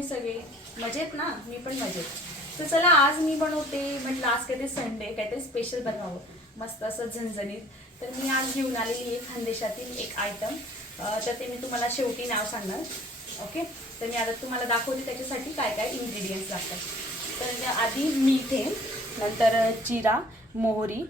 तुम्ही सगळे मजेत ना? मी पण मजेत. तर चला आज मी बनवते, म्हटलं आज काहीतरी संडे काहीतरी स्पेशल बनवावं मस्त असं झणझणीत. तर मी आज घेऊन आलेली आहे खानदेशातील एक आयटम. तर ते मी तुम्हाला शेवटी नाव सांगणार. ओके, तर मी आता तुम्हाला दाखवते त्याच्यासाठी काय काय इन्ग्रेडियंट्स लागतात. तर आधी मीठ आहे, नंतर जिरा, मोहरी,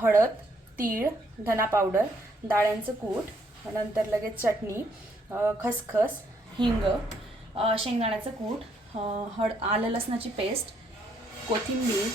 हळद, तीळ, धना पावडर, डाळ्यांचं कूट, नंतर लगेच चटणी, खसखस, हिंग, शेंगदाण्याचं कूट, आलं लसणाची पेस्ट, कोथिंबीर,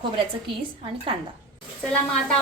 खोबऱ्याचं कीस आणि कांदा. चला मग आता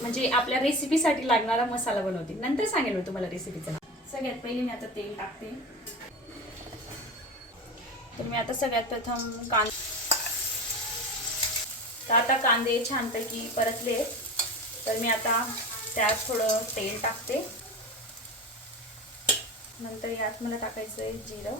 म्हणजे आपल्या रेसिपीसाठी लागणारा मसाला बनवते, नंतर सांगेल मी तुम्हाला रेसिपीचं नाव. सगळ्यात पहिले मी आता तेल टाकते. तर मी आता सगळ्यात प्रथम तर आता कांदे छानपैकी परतले, तर मी आता त्यात थोडं तेल टाकते. नंतर यात मला टाकायचं आहे जिरं,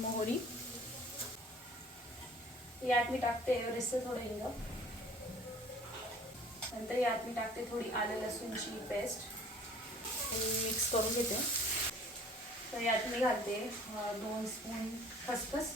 मोहरी, यात मी टाकते एव्हरेस्टचं थोडं हिंग, नंतर यात मी टाकते थोडी आलं लसूणची पेस्ट, मिक्स करून घेते. तर यात मी घालते 2 स्पून खसखस,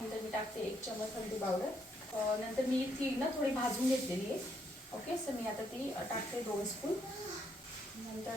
नंतर मी टाकते 1 चमच हळदी पावडर, नंतर मी ती ना थोडी भाजून घेतलेली आहे. ओके, सो मी आता ती टाकते 2 स्पून. नंतर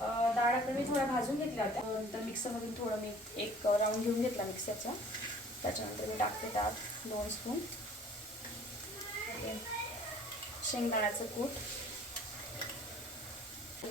डाळ आता मी थोड्या भाजून घेतल्या होत्या, नंतर मिक्सरमधून थोडं मी एक राऊंड घेऊन घेतला मिक्सरचा. त्याच्यानंतर मी टाकते त्यात 2 स्पून. ओके, शेंगदाण्याचं कूट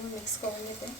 मिक्स करून घेते.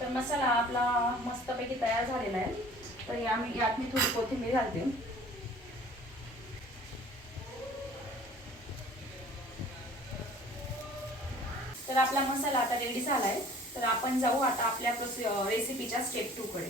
तर मसाला आपला मस्तपैकी तयार झालेला आहे. तर यात मी थोडी कोथिंबीर घालते. तर आपला मसाला आता रेडी झाला आहे. तर आपण जाऊ आता आपल्या रेसिपीच्या स्टेप 2 कडे.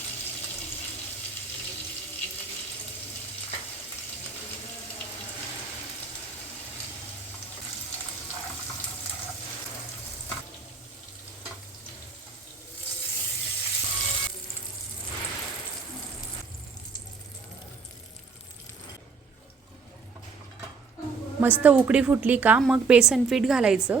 मस्त उकडी फुटली का मग बेसन पीठ घालायचं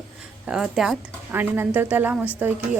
त्यात, आणि नंतर त्याला मस्तपैकी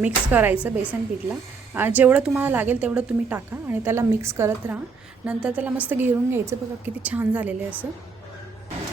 मिक्स करायचं बेसन पीठला. जेवढं तुम्हाला लागेल तेवढं तुम्ही टाका आणि त्याला मिक्स करत राहा. नंतर त्याला मस्त घेरून घ्यायचं. बघा किती छान झालेलं आहे. असं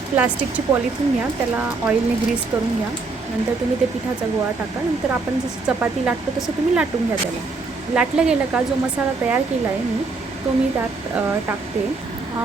प्लास्टिकची पॉलिथिन घ्या, त्याला ऑइलने ग्रीस करून घ्या. नंतर तुम्ही ते पिठाचा गोळा टाका. नंतर आपण जसं चपाती लाटतो तसं तुम्ही लाटून घ्या. त्याला लाटलं गेलं का जो मसाला तयार केला आहे तो मी त्यात टाकते.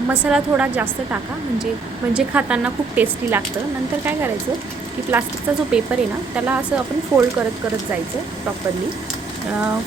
मसाला थोडा जास्त टाका, म्हणजे खाताना खूप टेस्टी लागतं. नंतर काय करायचं की प्लास्टिकचा जो पेपर आहे ना त्याला असं आपण फोल्ड करत जायचं प्रॉपरली.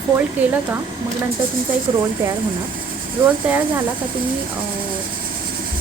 फोल्ड केलं का मग नंतर तुमचा एक रोल तयार होणार. रोल तयार झाला का तुम्ही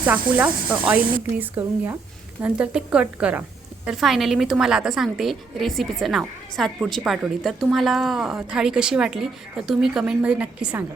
चाकूला ऑइलने ग्रीस करून घ्या. नंतर ते कट करा. तर फायनली मी तुम्हाला आता सांगते रेसिपीचं नाव, सातपुरची पाटोडी. तर तुम्हाला थाळी कशी वाटली तर तुम्ही कमेंटमध्ये नक्की सांगा.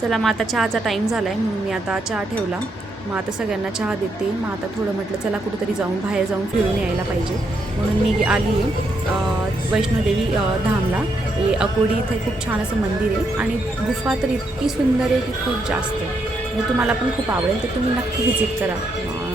चला मग आता चहाचा टाईम झाला आहे म्हणून मी आता चहा ठेवला. मग आता सगळ्यांना चहा देते. मग आता थोडं म्हटलं चला कुठेतरी बाहेर जाऊन फिरून यायला पाहिजे, म्हणून मी आली आहे वैष्णोदेवी धामला. हे अकोडी इथे खूप छान असं मंदिर आहे आणि गुफा तर इतकी सुंदर आहे की खूप जास्त. म्हणजे तुम्हाला पण खूप आवडेल, तर तुम्ही नक्की व्हिजिट करा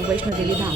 वैष्णोदेवी धाम.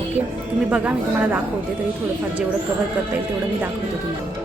ओके, तुम्ही बघा, मी तुम्हाला दाखवते. तरी थोडंफार जेवढं कव्हर करता येईल तेवढं मी दाखवते तुम्हाला.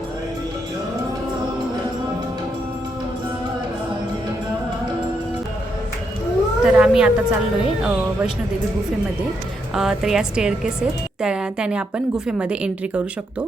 तर आम्ही आता चाललो आहे वैष्णोदेवी गुफेमध्ये. तर या स्टेअरकेस आहेत, त्याने आपण गुफेमध्ये एंट्री करू शकतो.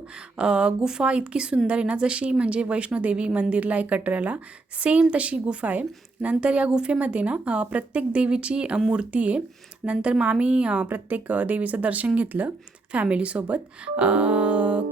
गुफा इतकी सुंदर आहे ना, जशी म्हणजे वैष्णोदेवी मंदिरला आहे कटऱ्याला सेम तशी गुफा आहे. नंतर या गुफेमध्ये ना प्रत्येक देवीची मूर्ती आहे. नंतर मग आम्ही प्रत्येक देवीचं दर्शन घेतलं फॅमिलीसोबत.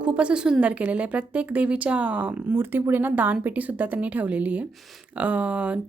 खूप असं सुंदर केलेलं आहे. प्रत्येक देवीच्या मूर्तीपुढे ना दानपेटीसुद्धा त्यांनी ठेवलेली आहे,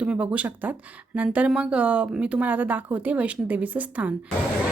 तुम्ही बघू शकतात. नंतर मग मी तुम्हाला आता दाखवते वैष्णोदेवीचं स्थान.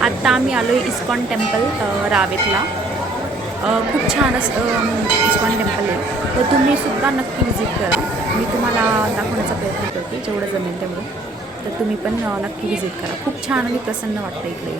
आत्ता आम्ही आलो आहे इस्कॉन टेम्पल रावेतला. खूप छान असं इस्कॉन टेम्पल आहे, तर तुम्हीसुद्धा नक्की व्हिजिट करा. मी तुम्हाला दाखवण्याचा प्रयत्न करते जेवढं जमेल तेवढं. तर तुम्ही पण नक्की व्हिजिट करा. खूप छान आणि प्रसन्न वाटतं इकडे.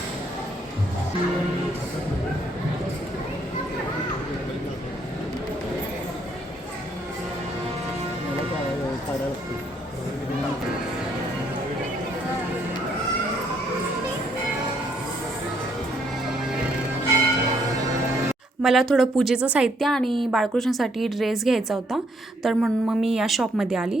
मला थोडं पूजेचं साहित्य आणि बाळकृष्णासाठी ड्रेस घ्यायचा होता, तर म्हणून मग मी या शॉपमध्ये आली.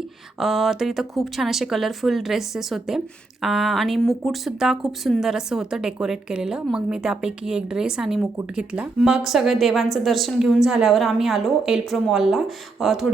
तर इथं खूप छान असे कलरफुल ड्रेसेस होते आणि मुकुटसुद्धा खूप सुंदर असं होतं डेकोरेट केलेलं. मग मी त्यापैकी एक ड्रेस आणि मुकुट घेतला. मग सगळे देवांचं दर्शन घेऊन झाल्यावर आम्ही आलो एल्प्रो मॉलला.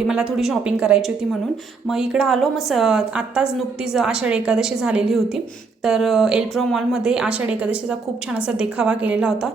मला थोडी शॉपिंग करायची होती म्हणून मग इकडं आलो. मग आत्ताच नुकतीच आषाढ एकादशी झालेली होती, तर एल्प्रो मॉलमध्ये आषाढ एकादशीचा खूप छान असा देखावा केलेला होता.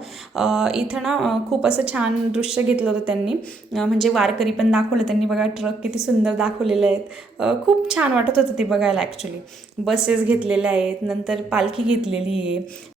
इथं ना खूप असं छान दृश्य घेतलं होतं त्यांनी, म्हणजे वारकरी पण दाखवलं त्यांनी. बघा ट्रक किती सुंदर दाखवलेले आहेत. खूप छान वाटत होतं ते बघायला. ॲक्च्युली बसेस घेतलेल्या आहेत, नंतर पालखी घेतलेली आहे.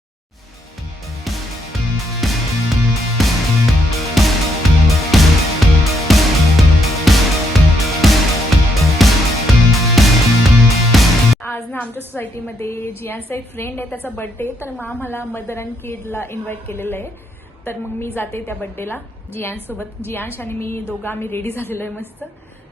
आज ना आमच्या सोसायटीमध्ये जियांचा एक फ्रेंड आहे, त्याचा बड्डे, तर मग आम्हाला मदर अँड किडला इन्व्हाइट केलेलं आहे. तर मग मी जाते त्या बड्डेला जियांसोबत. जियांश आणि मी दोघं आम्ही रेडी झालेलो आहे मस्त.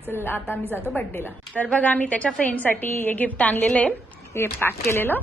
चल आता आम्ही जातो बड्डेला. तर बघा आम्ही त्याच्या फ्रेंडसाठी हे गिफ्ट आणलेलं आहे, हे पॅक केलेलं.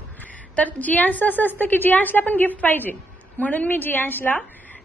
तर जियांशचं असं असतं की जियांशला पण गिफ्ट पाहिजे, म्हणून मी जियांशला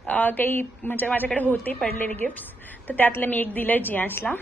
काही म्हणजे माझ्याकडे होते पडलेले गिफ्ट्स, तर त्यातलं मी एक दिलं जियांशला.